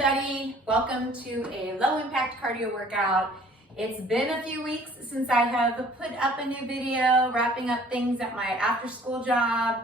everybody. Welcome to a low impact cardio workout. It's been a few weeks since I have put up a new video, wrapping up things at my after school job.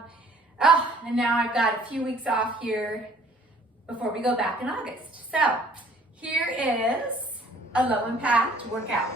And now I've got a few weeks off here before we go back in August. So here is a low impact workout.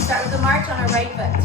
Start with the march on our right foot.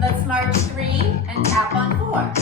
Let's march 3 and tap on 4. 1,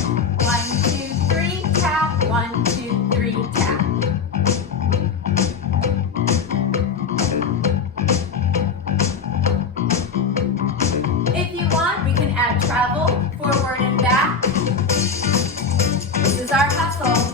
2, 3, tap. 1, 2, 3, tap. If you want, we can add travel forward and back. This is our hustle.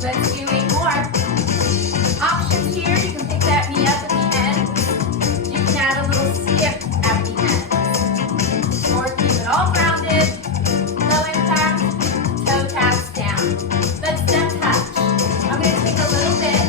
Let's do 8 more. Options here, you can pick that knee up at the end. You can add a little skip at the end. Or keep it all grounded, low impact, toe taps down. Let's step touch. I'm going to take a little bit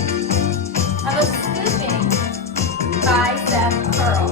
of a scooping bicep curl.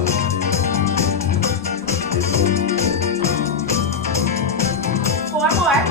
Four more.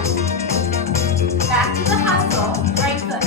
Back to the hustle, right foot.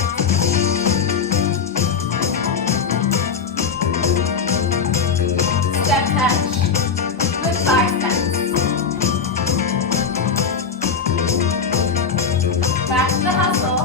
Step touch with biceps. Back to the hustle.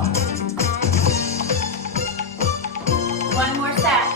One more set.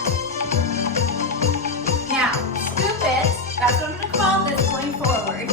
Now, scoop it. That's what I'm going to call this going forward.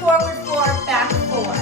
Forward 4, back 4.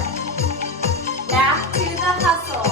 Back to the hustle.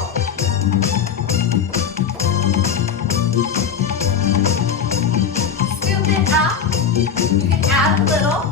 Scoop it up. You can add a little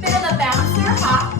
bit of a bounce or hop.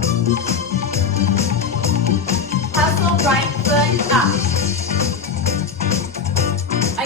Hustle right foot up.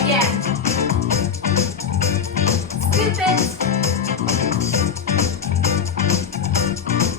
Again. Scoop it.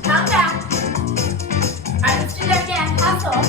Come back. All right, let's do that again. Hustle.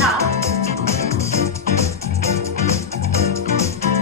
Up.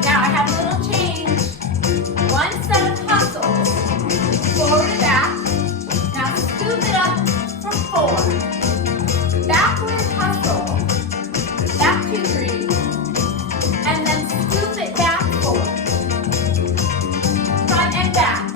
Now I have a little change. One set of hustles, forward and back. Now scoop it up for 4. Backward hustle, back to 3, and then scoop it back 4. Front and back.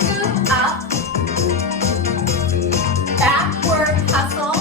Scoop up, backward hustle.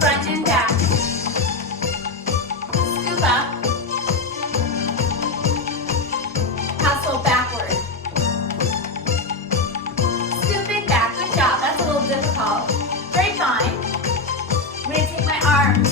Front and back. Scoop up. Hustle backward. Scoop it back. Good job. That's a little difficult. Very fine. I'm going to take my arms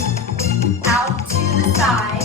out to the side.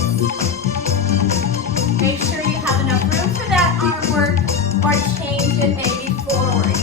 Make sure you have enough room for that arm work or change it maybe forward.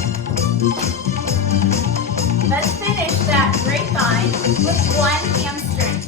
Let's finish that grapevine with one hamstring.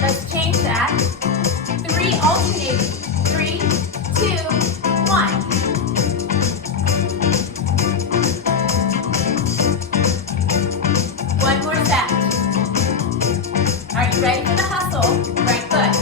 Let's change that. 3 alternating. 3, 2, 1. One more set. Are you ready for the hustle? Right foot.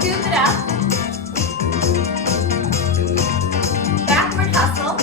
Scoop it up. Backward hustle.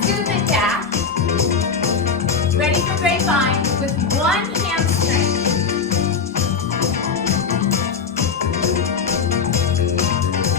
Scoop it back. Ready for grapevine with one hamstring.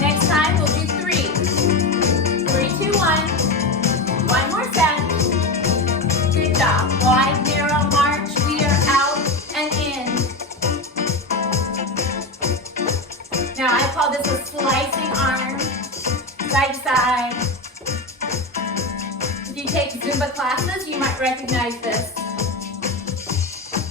Next time we'll do 3. 3, 2, 1. One more set. Good job. Wide, narrow march. We are out and in. Now I call this a slicing arm, side to side. If you take Zumba classes, you might recognize this.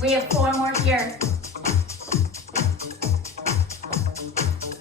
We have 4 more here.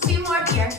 2 more here.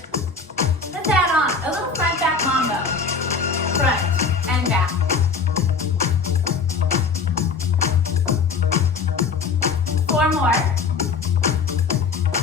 Let's add on a little front back mambo. Front and back. 4 more.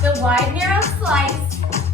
The wide narrow slice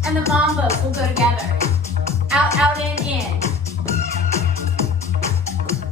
and the mambos will go together. Out, out, in.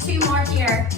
2 more here.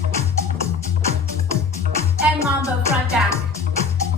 And mambo front back.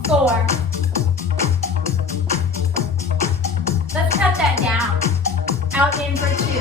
4. Let's cut that down. Out, in for 2.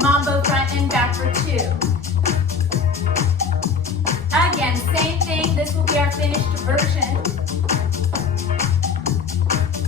Mambo front and back for 2. Again, same thing. This will be our finished version.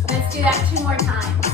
Let's do that 2 more times.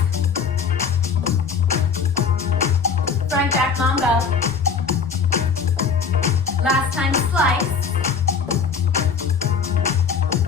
Front back mambo. Last time slice.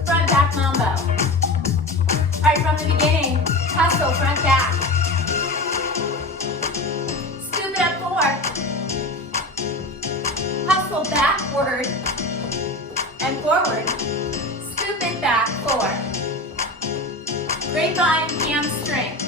Front back mambo. All right, from the beginning, hustle front back. Scoop it up 4. Hustle backward and forward. Scoop it back 4. Grapevine hamstring.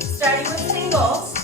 Starting with singles.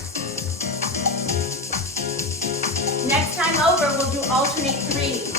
Next time over, we'll do alternate 3s.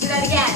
Do that again.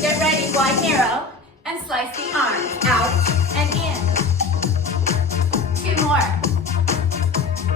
Get ready, wide narrow, and slice the arms out and in. 2 more.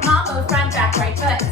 Mambo front back right foot.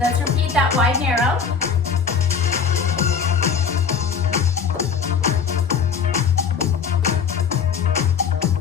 Let's repeat that wide narrow.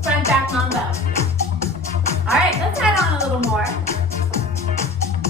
Front back mambo. All right, let's add on a little more.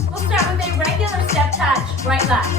We'll start with a regular step touch, right left.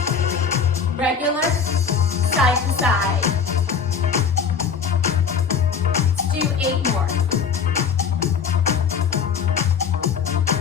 Regular, side to side. Let's do 8 more.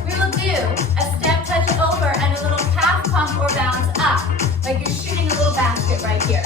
We will do a step touch over and a little calf pump or bounce up, like you're shooting a little basket right here.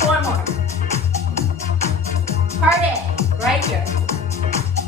4 more. Part A, right here.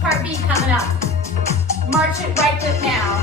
Part B coming up. March it right foot now.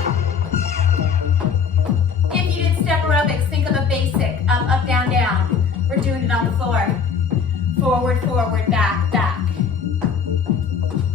If you did step aerobics, think of a basic. Up, up, down, down. We're doing it on the floor. Forward, forward, back, back.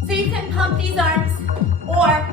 So you can pump these arms, or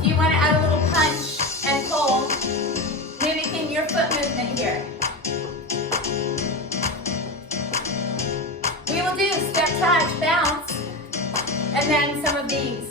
if you want to add a little punch and pull, mimicking your foot movement here. We will do step touch, bounce, and then some of these.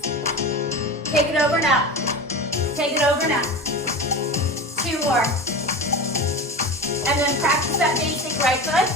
Take it over and up. Take it over and up. 2 more. And then practice that basic right foot.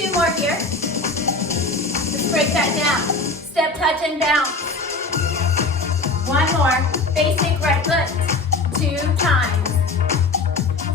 2 more here. Let's break that down. Step touch and bounce. 1 more. Basic right foot. 2 times.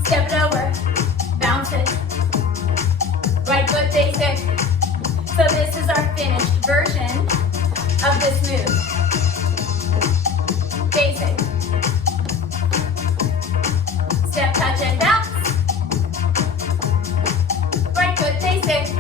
Step it over. Bounce it. Right foot basic. So this is our finished version of this move. Basic. Step, touch, and bounce. Right foot basic.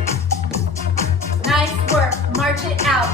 Nice work. March it out.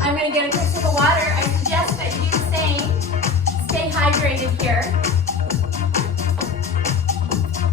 I'm going to get a quick sip of water. I suggest that you do the same. Stay hydrated here.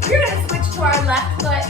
We're going to switch to our left foot.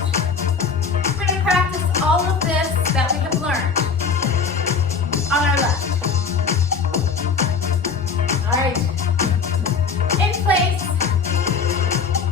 We're going to practice all of this that we have learned on our left. All right. In place.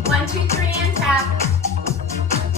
1, 2, 3, and tap.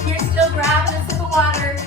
You're still grabbing a sip of water.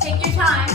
Take your time.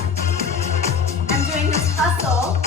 I'm doing this hustle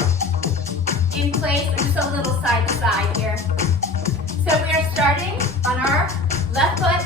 in place and just a little side to side here. So we are starting on our left foot.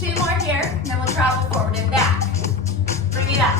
2 more here, and then we'll travel forward and back. Bring it up.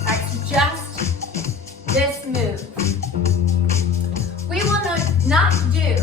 All right, so just this move. We will not do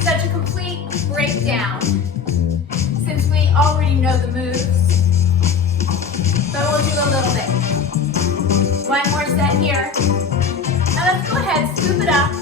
such a complete breakdown since we already know the moves, but we'll do a little bit. 1 more set here. Now let's go ahead, scoop it up.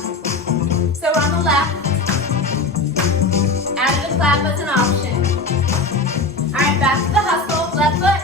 So we're on the left. Added a clap as an option. All right, back to the hustle. Left foot.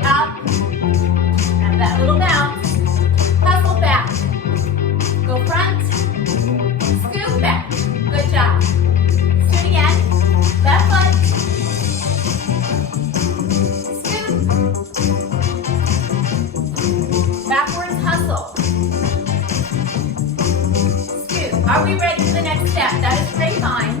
right to the next step. That is grapevine.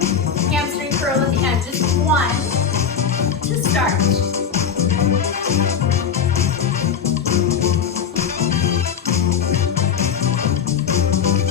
Hamstring curl at the end. Just one to start.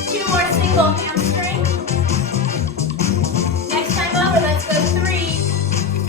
Two more single hamstring. Next time over, let's go 3.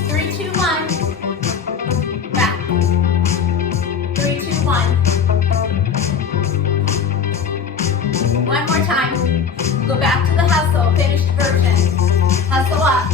3, 2, 1. Back. 3, 2, 1. One more time. Go back to the hustle, finished version. Hustle up.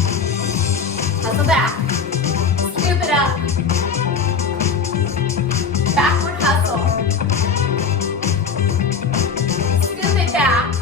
Hustle back. Scoop it up. Backward hustle. Scoop it back.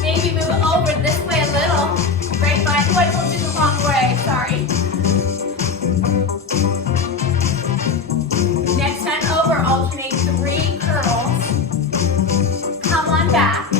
Maybe move it over this way a little. Grapevine. Oh, I told you the wrong way. Sorry. Next time over, alternate 3 curls. Come on back.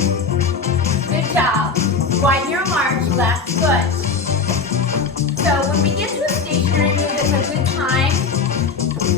Good job. Widen your march, left foot. So when we get to a stationary move, it's a good time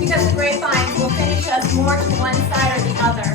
because the grapevine will finish us more to one side or the other.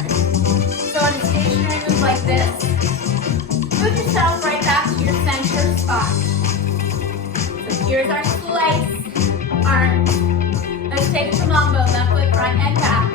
So in a stationary move like this, move yourself right back to your center spot. So here's our slice arm. Let's take it to mambo, left foot front and back.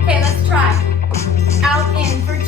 Okay, let's try. Out in for 2.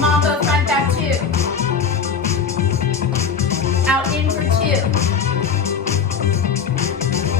Mambo front back 2. Out in for 2.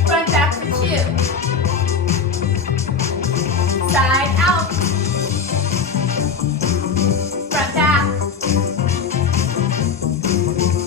Front back for 2. Side out. Front back.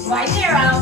Wide narrow.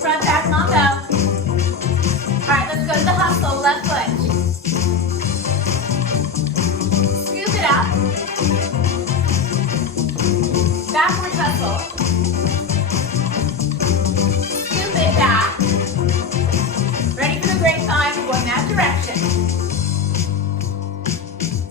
Front back mambo. Alright, let's go to the hustle, left foot. Scoop it up. Backward hustle. Scoop it back. Ready for the grapevine, we're going that direction.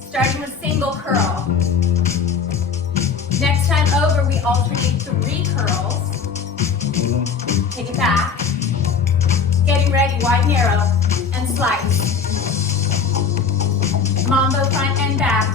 Starting with single curl. Next time over, we alternate 3 curls. Take it back. Getting ready, wide narrow, and slice. Mambo front and back.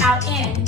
Out in.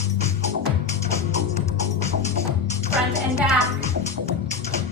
Front and back.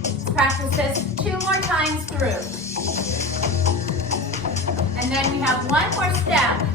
Let's practice this 2 more times through. And then we have one more step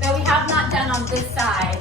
that we have not done on this side.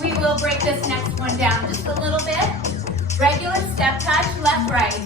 We will break this next one down just a little bit. Regular step touch, left, right.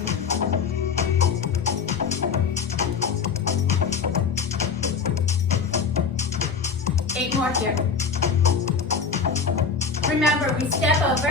Eight more here. Remember, we step over,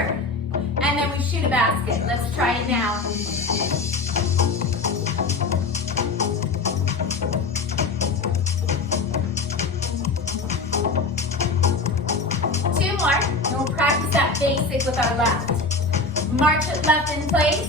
and then we shoot a basket. Let's try it now. 2 more, and we'll practice that basic with our left. March it left in place,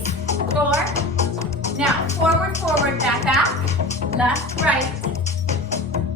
4. Now, forward, forward, back, back, left, right.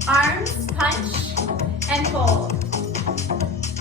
Arms, punch, and hold.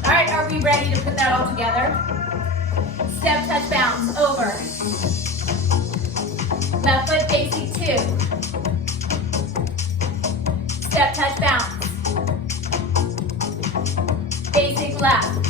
All right, are we ready to put that all together? Step, touch, bounce, over. Left foot, basic 2. Step, touch, bounce. Basic left.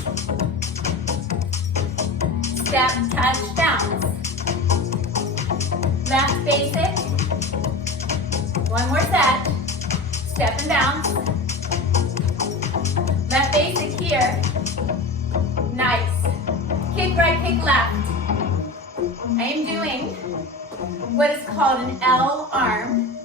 Step, touch, bounce. Left basic. One more set. Step and bounce. Left basic here. Nice. Kick right, kick left. I am doing what is called an L arm.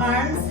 Arms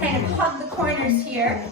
kind of hug the corners here.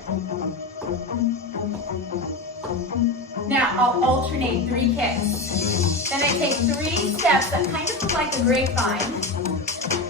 Now I'll alternate 3 kicks. Then I take 3 steps that kind of look like a grapevine.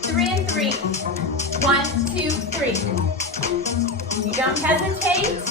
3 and 3. 1, 2, 3. You don't hesitate.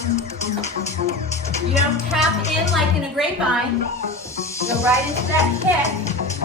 You don't tap in like in a grapevine. Go right into that kick.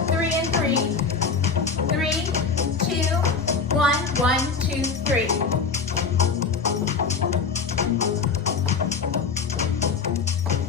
3 and 3. 3, 2, 1, 1, 2, 3.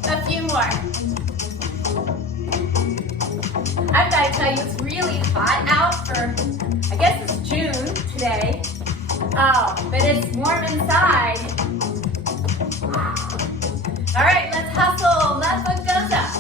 A few more. I've got to tell you, it's really hot out for, I guess it's June today. Oh, but it's warm inside. All right, let's hustle. Left foot goes up.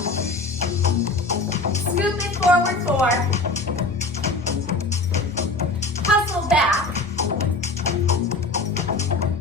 Scoop it forward 4. Hustle back.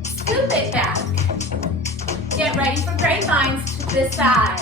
Scoop it back. Get ready for grapevines to this side.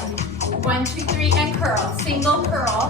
1, 2, 3, and curl. Single curl.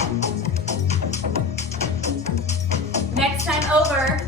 Next time over,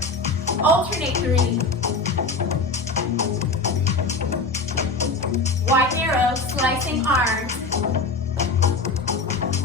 alternate 3. Wide narrow, slicing arms.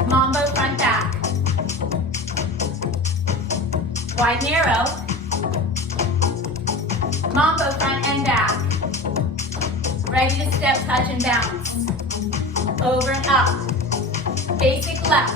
Mambo front back. Wide narrow. Mambo front and back. Ready to step, touch, and bounce. Over and up. Basic left.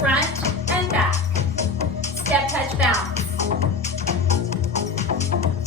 Front and back. Step, touch, bounce.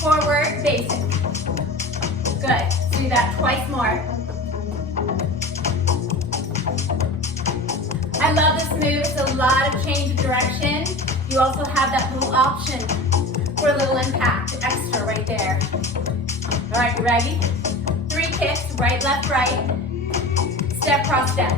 Forward, basic. Good. Let's do that twice more. I love this move. It's a lot of change of direction. You also have that little option for a little impact, extra right there. All right, you ready? 3 kicks, right, left, right. Step, cross, step.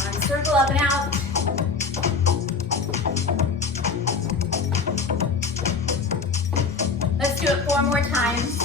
Arm circle up and out. Let's do it 4 more times.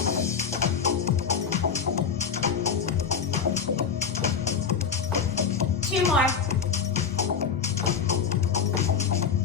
Two more.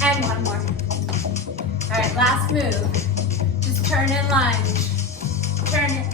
And 1 more. All right, last move. Just turn and lunge. Turn it.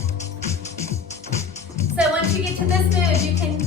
So once you get to this move, you can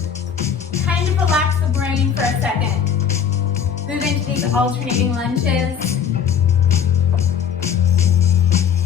kind of relax the brain for a second. Move into these alternating lunges.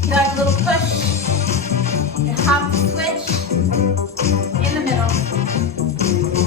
You like a little push. You hop, switch. In the middle.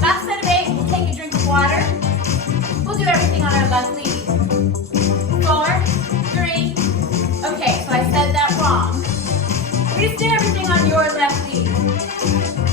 Last set of 8, we'll take a drink of water. We'll do everything on our left lead. 4, 3. Okay, so I said that wrong. We just did everything on your left lead.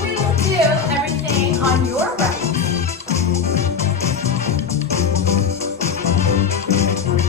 We will do everything on your right.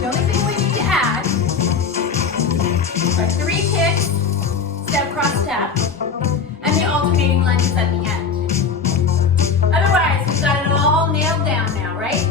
The only thing we need to add are 3 kicks, step, cross, step, and the alternating lunges at the end. Otherwise, we've got it all nailed down now, right?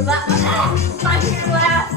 On your last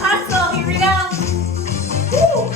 hustle, here we go. Woo.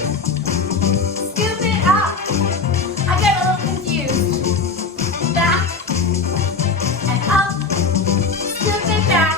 Scoop it up. I got a little confused. Back and up. Scoop it back.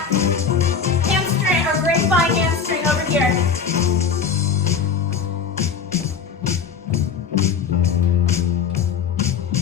Hamstring or grapevine hamstring over here.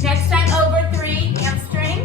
Next time over 3, hamstring.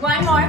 One more.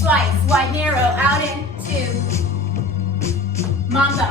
Slice, wide, narrow, out into mambo.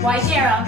Wide, narrow.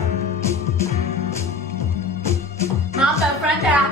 Mambo, front, back.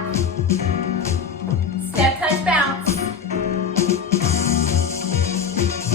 Step, touch, bounce.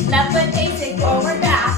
Left foot basic, forward, back.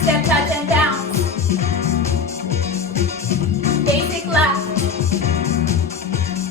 Step, touch, and bounce. Basic left.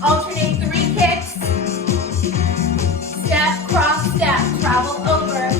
Alternate 3 kicks. Step, cross, step, travel over.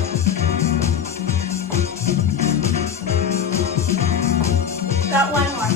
Got one more.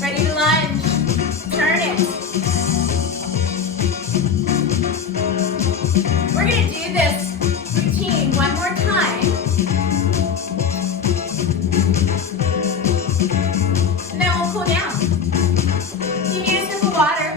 Ready to lunge. Turn it. We're going to do this routine one more time. And then we'll cool down. You need a sip of water.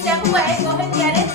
Step away. Go ahead and get it.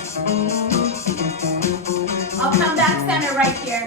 I'll come back center right here.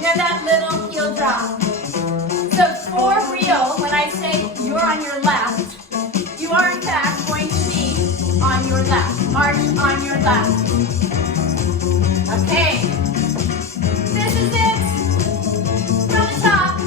Near that little heel drop. So for real, when I say you're on your left, you are in fact going to be on your left. March on your left. Okay. This is it. From the top.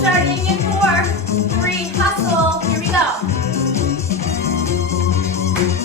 Starting in 4, 3, hustle. Here we go.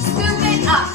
Scoop it up.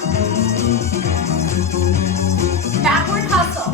Backward hustle.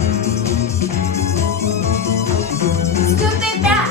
Scoop it back.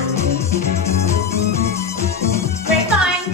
Grapevine.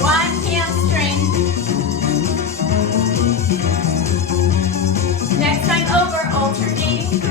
1 hamstring. Next time over, alternating 3.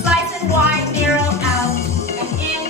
Slice and wide, narrow, out, and in.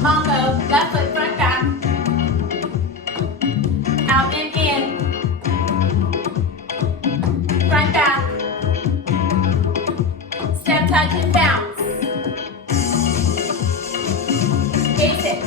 Mambo, left foot, front, back. Out and in. Front, back. Step, touch, and bounce. Basic.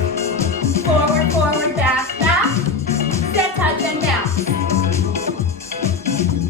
Forward, forward, back, back. Step, touch, and bounce.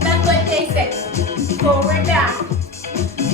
Left foot basic. Forward, back.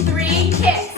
3 kicks.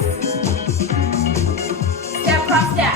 Step, cross, step.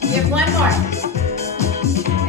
Give one more.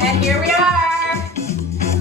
And here we are.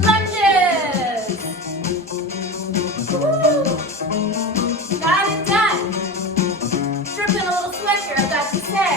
Lunges. Woo. Got it done. Dripping a little sweat here, I've got to say.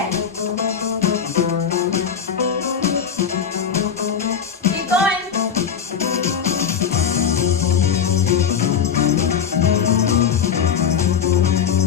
Keep going.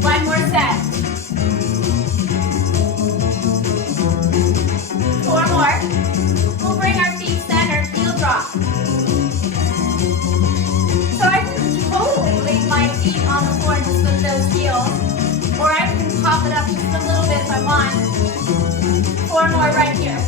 One more set. 4 more. We'll bring our feet centered, heel drop. So I can totally leave my feet on the floor just with those heels. Or I can pop it up just a little bit if I want. 4 more right here.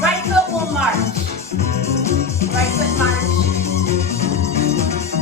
Right foot will march. Right foot march.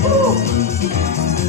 Woo.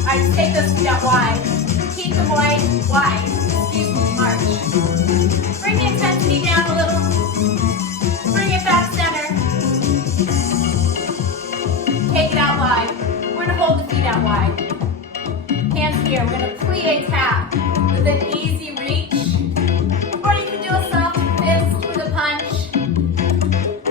All right, take those feet out wide. Keep them wide. Excuse me, march. Bring the intensity down a little. Bring it back center. Take it out wide. We're going to hold the feet out wide. Hands here. We're going to plie tap with an easy reach. Or you can do a soft fist with a punch.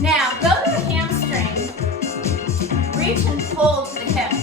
Now, go to the hamstring. Reach and pull to the hips.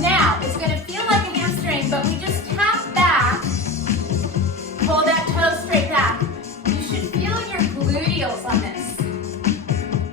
Now, it's going to feel like a hamstring, but we just tap back. Pull that toe straight back. You should feel your gluteals on this.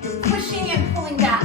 You're pushing and pulling back.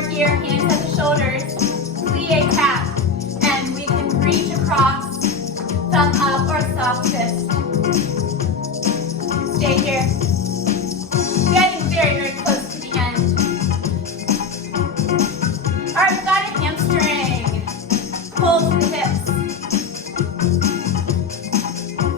more here, hands at the shoulders, plie tap, and we can reach across, thumb up or soft fist. Stay here. Getting very, very close to the end. All right, we've got a hamstring. Pull to the hips.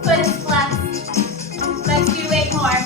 Foot is flexed. Let's do 8 more.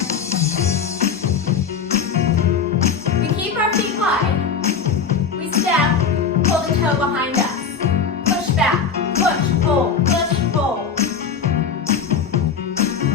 We keep our feet wide. We step, pull the toe behind us. Push back, push, pull, push, pull.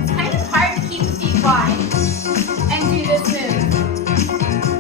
It's kind of hard to keep the feet wide and do this move.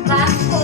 Last 4.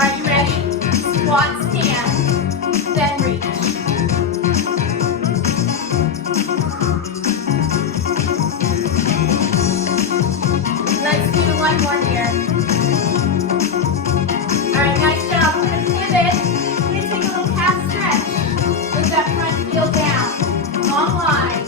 Are you ready? Squat, stand, then reach. Let's do 1 more here. All right, nice job. We're going to pivot. We're going to take a little calf stretch. With that front heel down. Long line.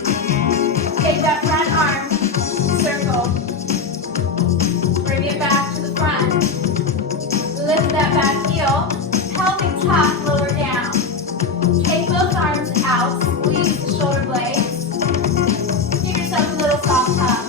Take that front arm. Circle. Bring it back to the front. Lift that back heel. Pelvic tuck, lower down. Take both arms out. Squeeze the shoulder blades. Give yourself a little soft hug.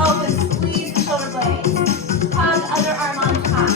Open, squeeze the shoulder blades. Hug, other arm on top.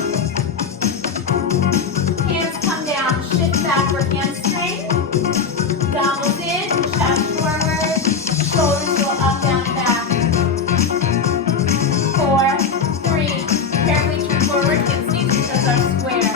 Hands come down, shift back for hamstring. Gobbles in, chest forward. Shoulders go up, down, and back. 4, 3. Carefully turn forward, hips, knees, and toes are square.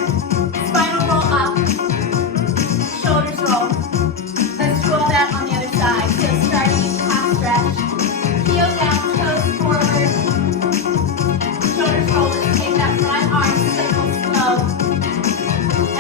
Spinal roll up. Shoulders roll. Let's do all that on the other side. So starting in half stretch. Heel down, toes forward. Shoulders roll. Let's take that front arm, circle slow.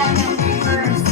And then reverse.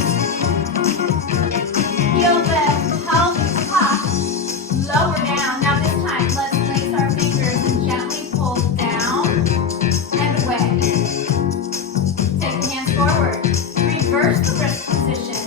Heel lift, pelvic tuck, lower down. Now this time, let's place our fingers and gently pull down and away. Take the hands forward. Reverse the wrist position.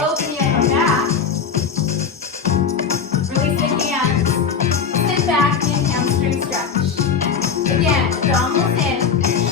Open the upper back. Release the hands. Sit back in hamstring stretch. Again, abdominals in.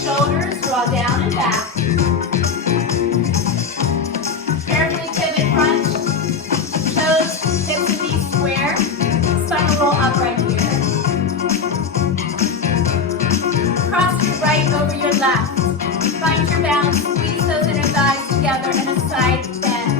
Shoulders draw down and back. Carefully pivot front. Toes, hips and knees square. Spinal roll up right here. Cross your right over your left. Find your balance. Squeeze those inner thighs together in a side bend.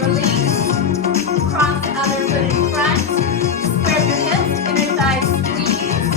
Release. Cross the other foot in front. Square your hips, inner thighs squeeze.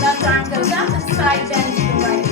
Left arm goes up and side bend to the right.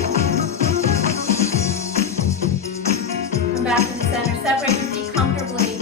Come back to the center. Separate your feet comfortably.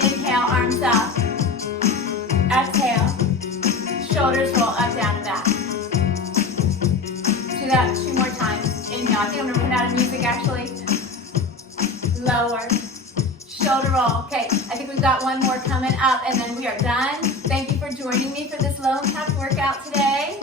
Inhale, arms up. Exhale. Shoulders roll up, down, and back. Do that 2 more times. Inhale. I think I'm going to run out of music actually. Lower. Shoulder roll. Okay, I think we've got 1 more coming up and then we are done. Thank you for joining me for this low impact workout today.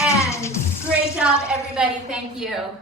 And great job everybody. Thank you.